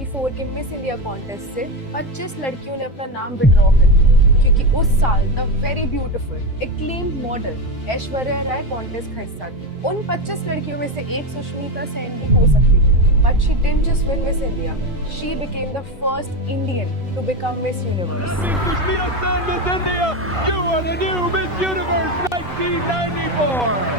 2024 के miss India contest से 25 लड़कियों ने अपना नाम विड्रॉ कर दिया, क्योंकि उस साल the very beautiful acclaimed model Aishwarya Rai contest का हिस्सा थी। उन 25 लड़कियों में से एक सुष्मिता सेन भी हो सकती थी, but she didn't just win Miss India. She became the first Indian to become Miss Universe. Sushmita Sen, Miss India, you are the new Miss Universe 1994.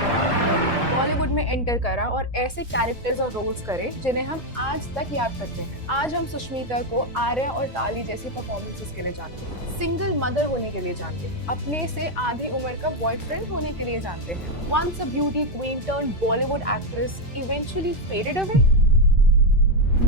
Bollywood में एंटर करा और ऐसे कैरेक्टर्स और रोल्स करे जिन्हें हम आज तक याद करते हैं। आज हम सुष्मिता को आर्या और ताली जैसी परफॉर्मेंसेस के लिए जानते हैं, सिंगल मदर होने के लिए जानते हैं, अपने से आधी उम्र का बॉयफ्रेंड होने के लिए जानते हैं। Once a beauty queen turned Bollywood actress eventually faded away.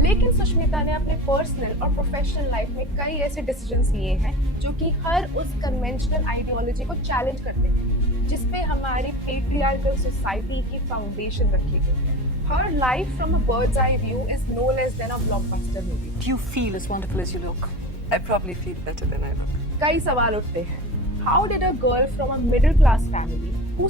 लेकिन सुष्मिता ने अपने पर्सनल और प्रोफेशनल लाइफ में कई ऐसे डिसीजंस लिए हैं जो कि हर उस कन्वेंशनल आइडियोलॉजी को चैलेंज करते हैं जिसपे हमारी पेट्रियार्कल सोसाइटी की फाउंडेशन रखी गई है। Her life from a bird's eye view is no less than a blockbuster movie. Do you feel as wonderful as you look? I probably feel better than I look. कई सवाल उठते हैं। How did a girl from a middle class family who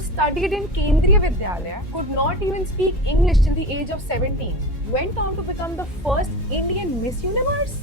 studied in Kendriya Vidyalaya, could not even speak English till the age of 17, went on to become the first Indian Miss Universe?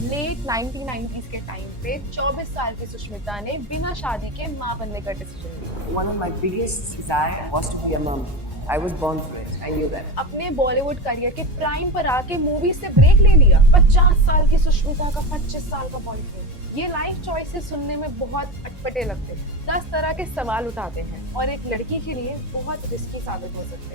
Late 1990s के time पे 24 साल की सुष्मिता ने बिना शादी के मां बनने का डिसीजन लिया। One of my biggest desires was to be a mom. I was born for it. I knew that. अपने बॉलीवुड करियर के प्राइम पर आके मूवी से ब्रेक ले लिया। 50 साल की सुष्मिता का 25 साल का बॉयफ्रेंड। ये लाइफ चॉइसेस सुनने में बहुत अटपटे लगते हैं, 10 तरह के सवाल उठाते हैं और एक लड़की के लिए बहुत रिस्की साबित हो सकते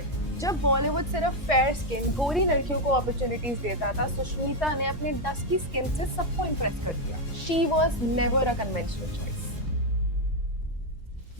हैं। जब बॉलीवुड सिर्फ फेयर स्किन गोरी लड़कियों को अपॉर्चुनिटीज देता था, सुष्मिता ने अपने डस्की स्किन से सबको इम्प्रेस कर दिया। She was never a conventional choice.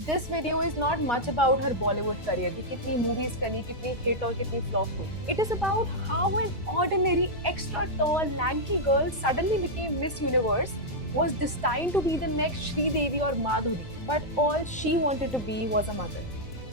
This video is not much about her Bollywood career, कि कितनी मूवीज करी, कितनी हिट और कितनी फ्लॉप हुई। It is about how an ordinary, extra tall, lanky girl suddenly became Miss Universe, was destined to be the next Sridevi or Madhuri, but all she wanted to be was a mother,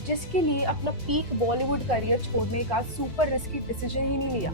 जिसके लिए अपना peak Bollywood career छोड़ने का super risky decision ही नहीं लिया।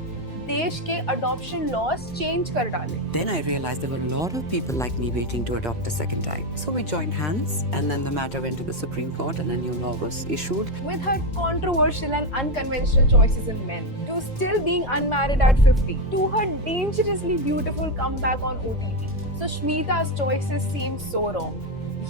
देश के adoption laws change कर डाले। Then I realized there were a lot of people like me waiting to adopt a second time. So we joined hands, and then the matter went to the Supreme Court, and a new law was issued. With her controversial and unconventional choices in men, to still being unmarried at 50, to her dangerously beautiful comeback on OTT, Sushmita's choices seem so wrong,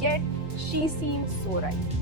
yet she seems so right.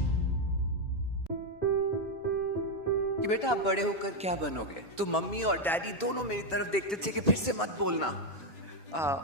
कि बेटा आप बड़े होकर क्या बनोगे, तो mummy और daddy दोनों मेरी तरफ देखते थे कि फिर से मत बोलना,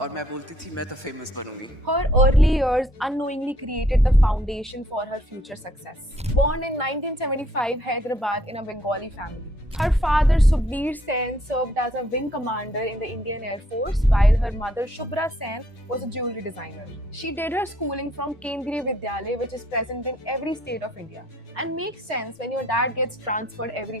और मैं बोलती थी मैं तो famous बनूंगी। Her early years unknowingly created the foundation for her future success. Born in 1975 Hyderabad in a Bengali family, her father Sukhbir Sen served as a wing commander in the Indian Air Force, while her mother Shubhra Sen was a jewelry designer. She did her schooling from Kendriya Vidyalaya, which is present in every state of India, and makes sense when your dad gets transferred every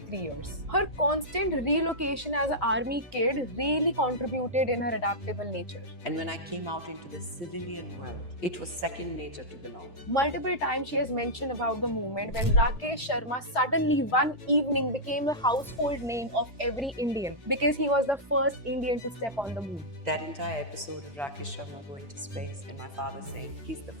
3 years. Her constant relocation as an army kid really contributed in her adaptable nature. And when I came out into the civilian world, it was second nature to belong. Multiple times she has mentioned about the moment when Rakesh Sharma suddenly one evening became the household name of every Indian because he was the first Indian to step on the moon. That entire episode of Rakesh Sharma going to space and my father saying he's the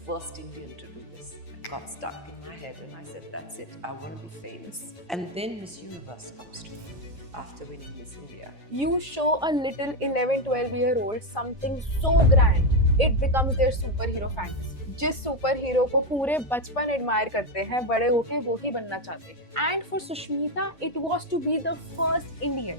first Indian to do this got stuck in my head, and I said, that's it, I want to be famous. And then Miss Universe comes to me after winning Miss India. You show a little 11-12-year-old something so grand, it becomes their superhero fantasy. जिस super hero को पूरे बचपन admire करते हैं, बड़े होके वो ही बनना चाहते हैं। And for Sushmita, it was to be the first Indian,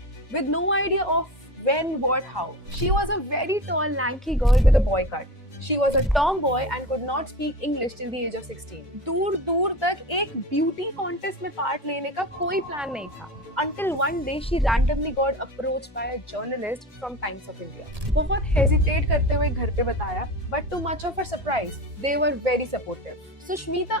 with no idea of when, what, how. She was a very tall, lanky girl with a boy cut. She was a tomboy and could not speak English till the age of 16. दूर दूर तक एक beauty contest में part लेने का कोई plan नहीं था, until one day she randomly got approached by a journalist from Times of India. बहुत hesitate करते हुए घर पे बताया, but to much of her surprise, they were very supportive. Sushmita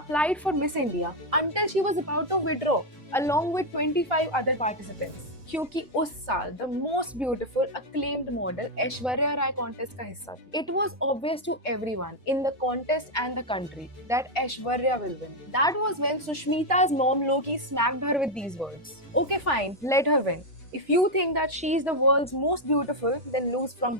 applied for Miss India until she was about to withdraw, along with 25 other participants. क्योंकि उस साल the most beautiful acclaimed model Aishwarya Rai contest का हिस्सा थी. It was obvious to everyone in the contest and the country that Aishwarya will win. That was when Sushmita's mom Loki smacked her with these words. Okay, fine, let her win. If you think that she is the world's most beautiful, then lose from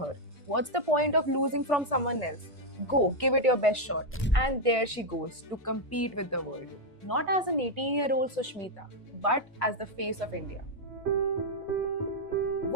her. What's the point of losing from someone else? Go, give it your best shot. And there she goes to compete with the world. Not as an 18-year-old Sushmita, but as the face of India.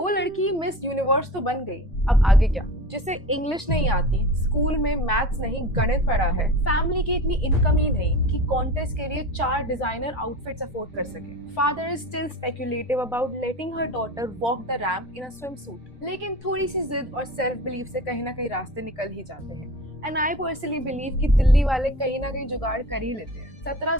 वो लड़की miss universe तो बन गई, अब आगे क्या? जिसे English नहीं आती, स्कूल में मैथ्स नहीं गणित पढ़ा है, फैमिली की इतनी इनकम ही नहीं कि कॉन्टेस्ट के लिए 4 डिजाइनर आउटफिट्स अफोर्ड कर सके। Father is still speculative about letting her daughter walk the ramp in a swim suit, लेकिन थोड़ी सी जिद और सेल्फ बिलीफ से कहीं ना कहीं रास्ते निकल ही जाते हैं। एंड आई पर्सनली बिलीव कि दिल्ली वाले कहीं ना कहीं जुगाड़ कर ही लेते हैं। 17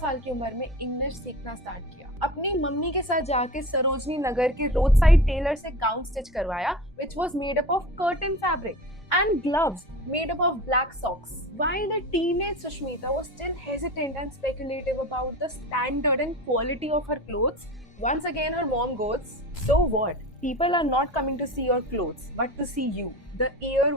साल की उम्र में इंग्लिश सीखना स्टार्ट किया, अपनी मम्मी के साथ जाके सरोजनी नगर के रोड साइड टेलर से गाउन स्टिच करवाया, which was made up of curtain fabric, and gloves made up of black socks. While the teenage Sushmita was still hesitant and speculative about the standard and quality of her clothes, once again her mom goes, "So what? People are not coming to see your clothes, but to see you." The year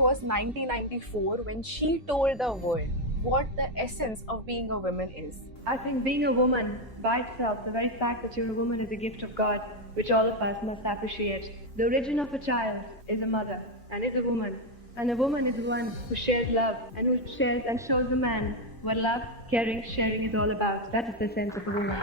was 1994 when she told the world what the essence of being a woman is. I think being a woman by itself, the very fact that you're a woman is a gift of God, which all of us must appreciate. The origin of a child is a mother and is a woman. And a woman is one who shares love and who shares and shows the man what love, caring, sharing is all about. That is the sense of a woman.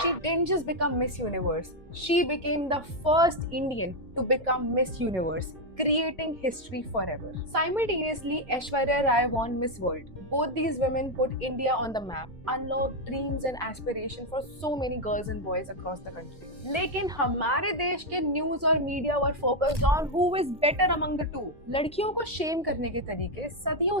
She didn't just become Miss Universe, she became the first Indian to become Miss Universe, creating history forever. Simultaneously, Aishwarya Rai won Miss World. Both these women put India on the map, unlocked dreams and aspiration for so many girls and boys across the country. लेकिन हमारे देश के news और media were focused on who is better among the two. लड़कियों को Shem करने के तरीके सदियों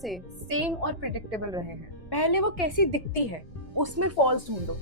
से सेम और प्रिडिक्टेबल रहे हैं। पहले वो कैसी दिखती है उसमें फॉल्स ढूंढो,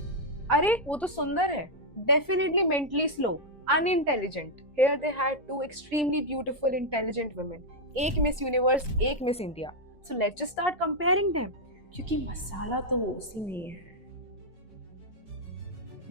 अरे वो तो सुंदर है, definitely mentally slow, unintelligent. Here they had 2 extremely beautiful, intelligent women. एक मिस यूनिवर्स, एक miss India. So let's just start comparing them. क्योंकि मसाला तो उसी में ही है.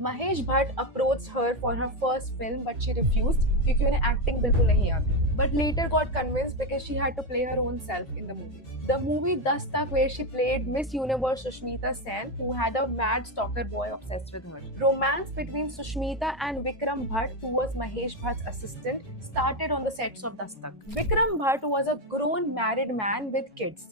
Mahesh Bhatt approached her for her first film, but she refused क्योंकि उन्हें acting बिल्कुल नहीं आती. But later got convinced because she had to play her own self in the movie. The movie Dastak, where she played Miss Universe Sushmita Sen, who had a mad stalker boy obsessed with her. Romance between Sushmita and Vikram Bhatt, who was Mahesh Bhatt's assistant, started on the sets of Dastak. Vikram Bhatt was a grown married man with kids.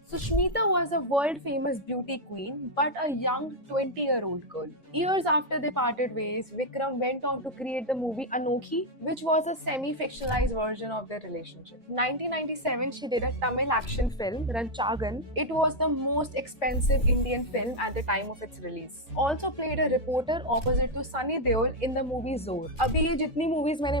Sushmita was a world-famous beauty queen, but a young 20-year-old girl. Years after they parted ways, Vikram went on to create the movie Anokhi, which was a semi-fictionalized version of their relationship. 1997, she did a Tamil action film, Ranchagan. It was the most expensive Indian film at the time of its release. Also played a reporter opposite to Sunny Deol in the movie Zor. अभी ये जितनी movies मैंने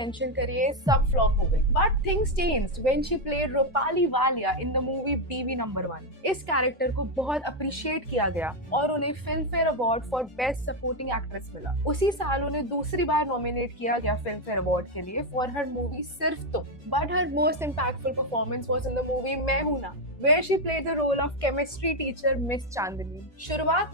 mention करी है सब flop हो गई. But things changed when she played Rupali Walia in the movie PV No. 1. इस character को बहुत appreciate किया गया और उन्हें Filmfare Award for Best Supporting Actress मिला. उसी साल उन्हें दूसरी बार nominate किया गया Filmfare Award के लिए for her movie सिर्फ तुम. But her most impactful performance was in the movie मैं हूं ना, where she played the role of chemistry teacher Miss Chandni. शुरुआत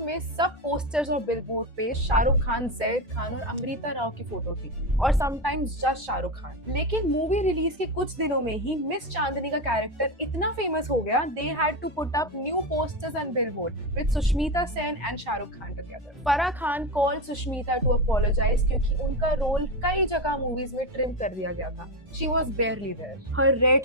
में सब posters और billboard पे शाहरुख खान, जैद खान और अमृता राव की फोटो थी और sometimes just शाहरुख खान. लेकिन मूवी रिलीज के कुछ दिनों में ही मिस चांदनी का कैरेक्टर इतना फेमस हो गया, they had to put up new posters and billboard with Sushmita Sen and Shahrukh Khan together. Farah Khan called Sushmita to apologize क्योंकि उनका रोल कई जगह मूवीज में ट्रिम कर दिया गया था. She was barely there. Her red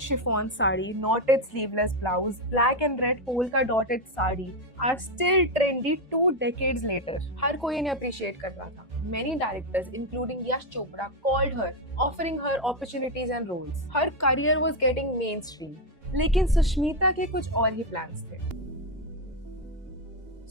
chiffon sari, knotted sleeveless blouse, black and red polka dotted sari are still trendy 2 decades later. हर कोई इन्हें appreciate कर रहा था. Many directors, including Yash Chopra, called her, offering her opportunities and roles. Her career was getting mainstream. लेकिन सुष्मिता के कुछ और ही plans थे.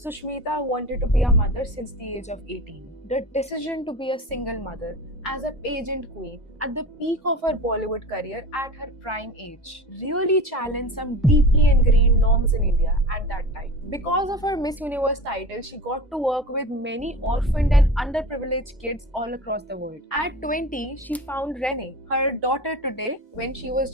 Sushmita wanted to be a mother since the age of 18. The decision to be a single mother as a pageant queen at the peak of her Bollywood career at her prime age really challenged some deeply ingrained norms in India at that time. Because of her Miss Universe title, she got to work with many orphaned and underprivileged kids all across the world. At 20, she found Renee, her daughter today, when she was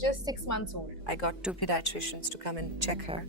just 6 months old. I got 2 pediatricians to come and check her,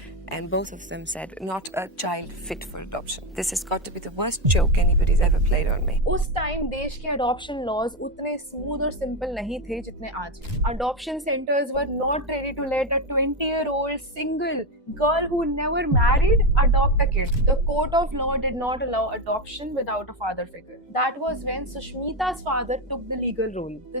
and both of them said, not a child fit for adoption. This has got to be the worst joke anybody's ever played on me. उस time देश के adoption laws उतने smooth और simple नहीं थे जितने आज. Adoption centers were not ready to let a 20-year-old single girl who never married adopt a kid. The court of law did not allow adoption without a father figure. That was when Sushmita's father took the legal role. The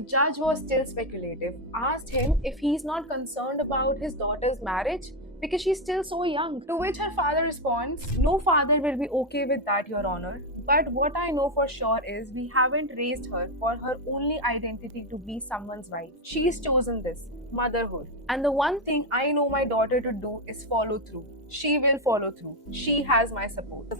judge was still speculative, asked him if he's not concerned about his daughter's marriage, because she's still so young. To which her father responds, "No father will be okay with that, Your Honor. But what I know for sure is we haven't raised her for her only identity to be someone's wife. She's chosen this, motherhood. And the one thing I know my daughter to do is follow through. She will follow through. She has my support." The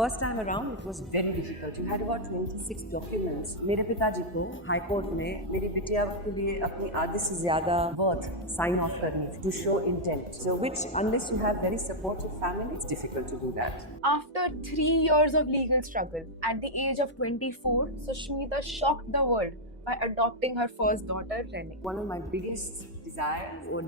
first time around, it was very difficult. You had about 26 documents. मेरे पिताजी को high court में मेरी बिटिया के लिए अपनी आधे से ज़्यादा birth sign off करनी थी to show intent. So which, unless you have very supportive family, it's difficult to do that. After 3 years of legal struggle, at the age of 24, Sushmita shocked the world by adopting her first daughter, Rene. One of my biggest desires or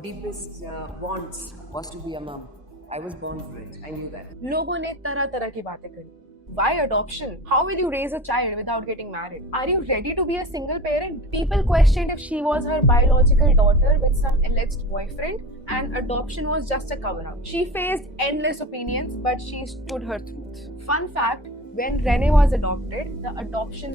deepest wants was to be a mom. I was born for it. I knew that. लोगों ने तरह तरह की बातें करी. Why adoption? How will you raise a child without getting married? Are you ready to be a single parent? People questioned if she was her biological daughter with some alleged boyfriend, and adoption was just a cover-up. She faced endless opinions, but she stood her truth. Fun fact, when Rene was adopted, the adoption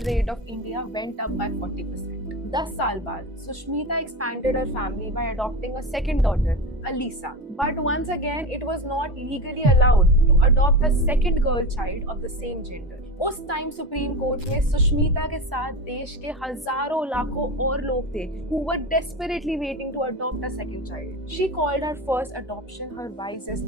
rate of India went up by 40%. 10 साल बाद, Sushmita expanded her family by adopting a second daughter, Alisa. But once again, it was not legally allowed to adopt a second girl child of the same gender. उस time supreme court में सुष्मिता के साथ देश के हजारों लाखों और लोग थे who were desperately waiting to adopt a second child. She called her first adoption her wisest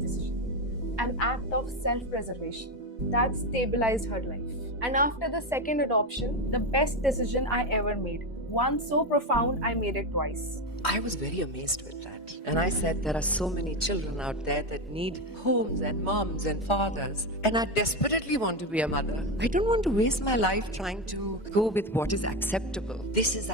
decision, an act of self-preservation that stabilized her life. And after the second adoption, the best decision I ever made. One so profound, I made it twice. I was very amazed with that. And I said, there are so many children out there that need homes and moms and fathers. And I desperately want to be a mother. I don't want to waste my life trying to go with what is acceptable. This is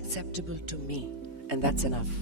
acceptable to me. And that's enough.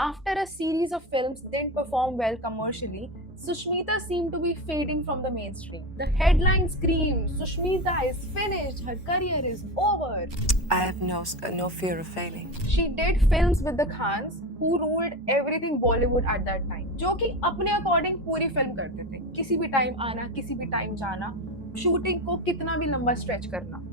After a series of films didn't perform well commercially, Sushmita seemed to be fading from the mainstream. The headline screamed, "Sushmita is finished, her career is over." I have no fear of failing. She did films with the Khans, who ruled everything Bollywood at that time, जो कि अपने according पूरी film करते थे. किसी भी time आना, किसी भी टाइम जाना, शूटिंग को कितना भी लंबा स्ट्रेच करना,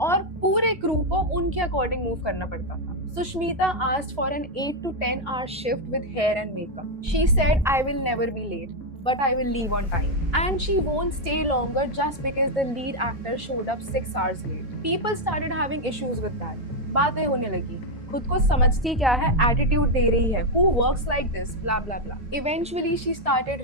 और पूरे क्रू को उनके अकॉर्डिंग मूव करना पड़ता था. Sushmita asked for an 8 to 10 hour shift with hair and makeup. She said, "I will never be late, but I will leave on time." And she won't stay longer just because the lead actor showed up 6 hours late. People started having issues with that. बातें होने लगी. खुद को समझती क्या है, attitude दे रही है, who works like this, blah blah blah. Eventually she started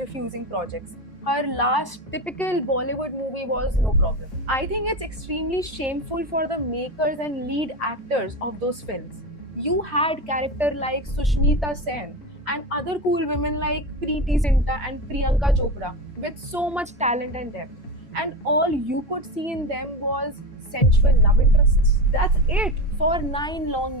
refusing projects. Her last typical Bollywood movie was No Problem. I think it's extremely shameful for the makers and lead actors of those films. You had character like Sushmita Sen and other cool women like Preeti Zinta and Priyanka Chopra with so much talent and depth, and all you could see in them was sensual love interests. That's it. For 9 long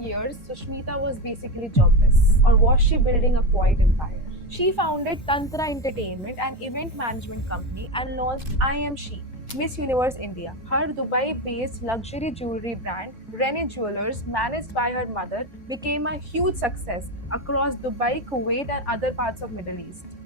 years, Sushmita was basically jobless. Or was she building a quiet empire? She founded Tantra Entertainment, an event management company, and launched I Am She, Miss Universe India. Her Dubai-based luxury jewelry brand, Rene Jewelers, managed by her mother, became a huge success across Dubai, Kuwait, and other parts of Middle East.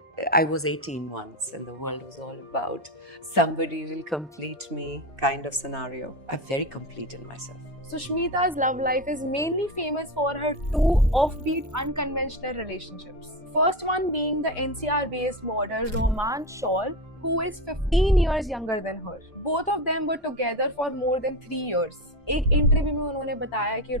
I was 18 once, and the world was all about somebody will complete me kind of scenario. I'm very complete in myself. Sushmita's love life is mainly famous for her 2 offbeat, unconventional relationships. First one being the NCR-based model Roman Shawl, who is 15 years younger than her. Both of them were together for more than 3 years. एक interview में उन्होंने बताया कि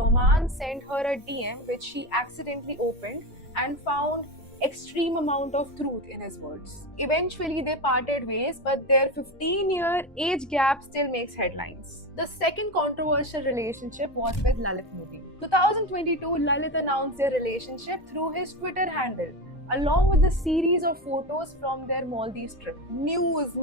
Roman sent her a DM which she accidentally opened and found extreme amount of truth in his words. Eventually they parted ways, but their 15-year age gap still makes headlines. The second controversial relationship was with Lalit Modi. 2022, Lalit announced their relationship through his Twitter handle, along with a series of photos from their Maldives trip. News,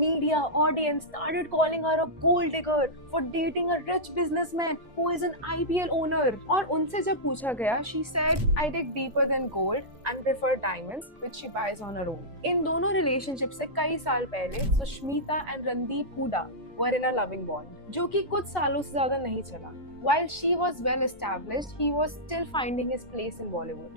media, audience started calling her a gold digger for dating a rich businessman who is an IPL owner. और उनसे जब पूछा गया, she said, "I dig deeper than gold and prefer diamonds, which she buys on her own." इन दोनों relationship से कई साल पहले Sushmita and Randeep Hooda were in a loving bond, जो कि कुछ सालों से ज़्यादा नहीं चला. While she was well established, he was still finding his place in Bollywood.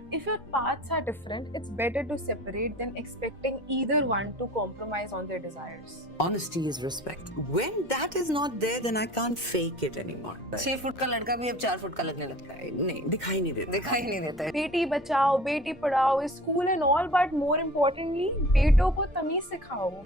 If your paths are different, it's better to separate than expecting either one to compromise on their desires. Honesty is respect. When that is not there, then I can't fake it anymore. 6 foot का लड़का भी अब 4 foot का लगने लगता है. नहीं, दिखाई नहीं देता. दिखाई नहीं देता है. Beti Bachao, Beti Padhao is cool and all, but more importantly, बेटों को तमीज सिखाओ.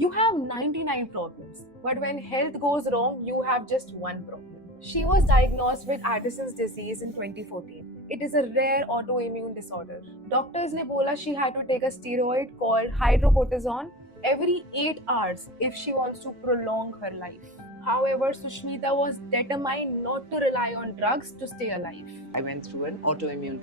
You have 99 problems, but when health goes wrong, you have just one problem. She was diagnosed with Addison's disease in 2014. It is a rare autoimmune disorder. Doctors ne bola she had to take a steroid called hydrocortisone every 8 hours if she wants to prolong her life. However, Sushmita was determined not to rely on drugs to stay alive. I went through an autoimmune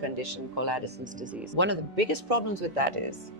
condition called Addison's disease. One of the biggest problems with that is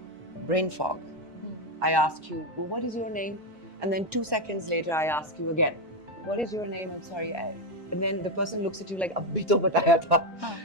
brain fog. I ask you, well, what is your name? And then 2 seconds later, I ask you again, what is your name? I'm sorry. And then the person looks at you like, abhi to bataya tha.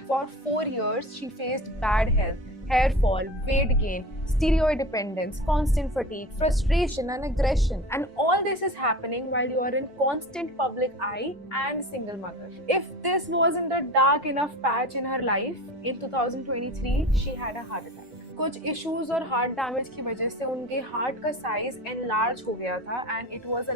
For 4 years, she faced bad health, hair fall, weight gain, steroid dependence, constant fatigue, frustration and aggression. And all this is happening while you are in constant public eye and single mother. If this wasn't a dark enough patch in her life, in 2023, she had a heart attack. कुछ issues और heart damage की वजह से उनके heart का size enlarge हो गया था and it was a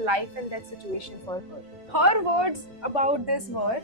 life and death situation for her words about this were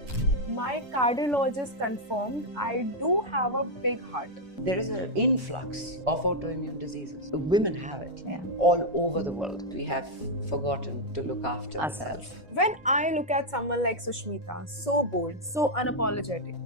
my cardiologist confirmed I do have a big heart. There is an influx of autoimmune diseases. Women have it all over the world. We have forgotten to look after ourselves. When I look at someone like Sushmita, so bold, so unapologetic,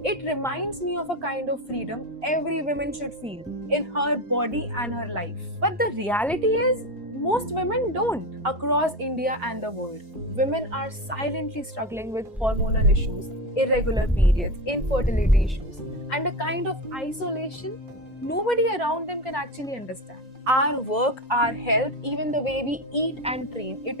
it reminds me of a kind of freedom every woman should feel in her body and her life. But the reality is, most women don't. Across India and the world, women are silently struggling with hormonal issues, irregular periods, infertility issues, and a kind of isolation nobody around them can actually understand. Our work, our health, even the way we eat and train, it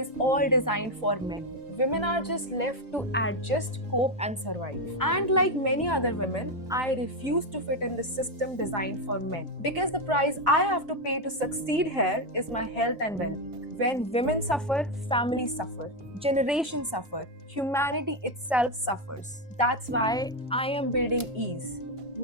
is all designed for men. Women are just left to adjust, cope and survive. And like many other women, I refuse to fit in the system designed for men. Because the price I have to pay to succeed here is my health and well-being. When women suffer, families suffer, generations suffer, humanity itself suffers. That's why I am building ease.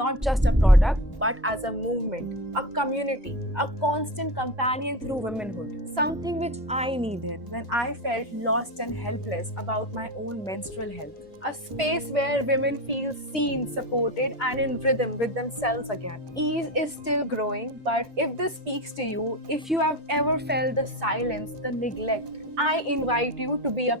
Not just a product, but as a movement, a community, a constant companion through womanhood. Something which I needed when I felt lost and helpless about my own menstrual health. A space where women feel seen, supported, and in rhythm with themselves again. Ease is still growing, but if this speaks to you, if you have ever felt the silence, the neglect, I invite you to be a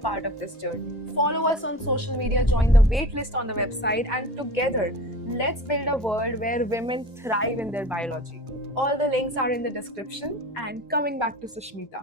part of this journey. Follow us on social media, join the waitlist on the website, and together, let's build a world where women thrive in their biology. All the links are in the description. And coming back to Sushmita.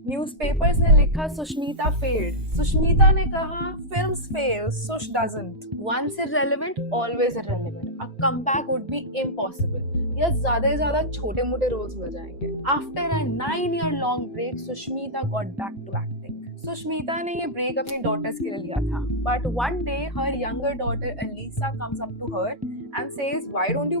Newspapers ने लिखा Sushmita failed. Sushmita ने कहा films fail, Sush doesn't. Once irrelevant, always irrelevant. A comeback would be impossible. या ज़्यादा से ज़्यादा छोटे मोटे roles मिल जाएंगे. After a 9-year-long break, Sushmita got back to acting. Sushmita ने ये break अपनी daughters के लिए लिया था. But one day, her younger daughter Alisa comes up to her and says, "Why don't you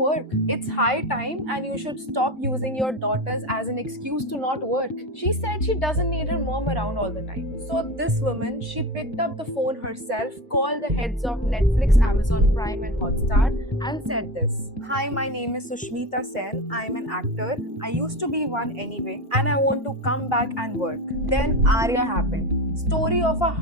work? It's high time and you should stop using your daughters as an excuse to not work." She said she doesn't need her mom around all the time. So this woman, she picked up the phone herself, called the heads of Netflix, Amazon Prime and Hotstar and said this. "Hi, my name is Sushmita Sen. I'm an actor. I used to be one anyway and I want to come back and work." Then Arya happened. Story of a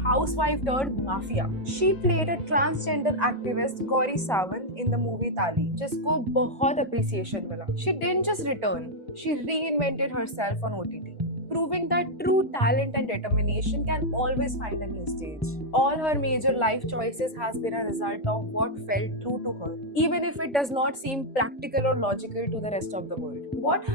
housewife turned mafia. She played a transgender activist Gauri Sawant in the movie Tali, जिसको बहुत appreciation मिला. She didn't just return, she reinvented herself on OTT, proving that true talent and determination can always find a new stage. All her major life choices has been a result of what felt true to her, even if it does not seem practical or logical to the rest of the world. What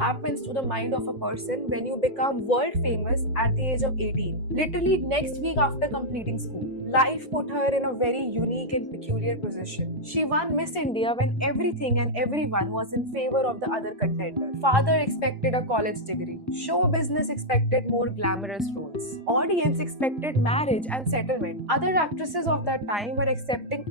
happens to the mind of a person when you become world famous at the age of 18? Literally next week after completing school. Life put her in a very unique and peculiar position. She won Miss India when everything and everyone was in favor of the other contender. Father expected a college degree. Show business expected more glamorous roles. Audience expected marriage and settlement. Other actresses of that time were accepting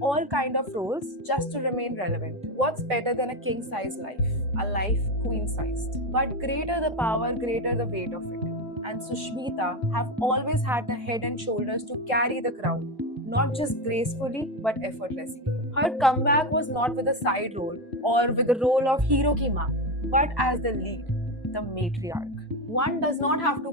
all kind of roles just to remain relevant. What's better than a king-size life? A life queen-sized. But greater the power, greater the weight of it. And Sushmita have always had the head and shoulders to carry the crown, not just gracefully but effortlessly. Her comeback was not with a side role or with the role of hero ki maa, but as the lead, the matriarch. One does not have to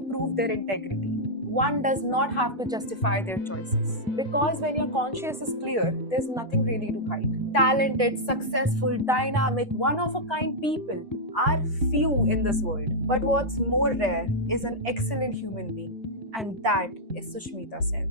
prove their integrity. One does not have to justify their choices. Because when your conscience is clear, there's nothing really to hide. Talented, successful, dynamic, one-of-a-kind people are few in this world. But what's more rare is an excellent human being, and that is Sushmita Sen.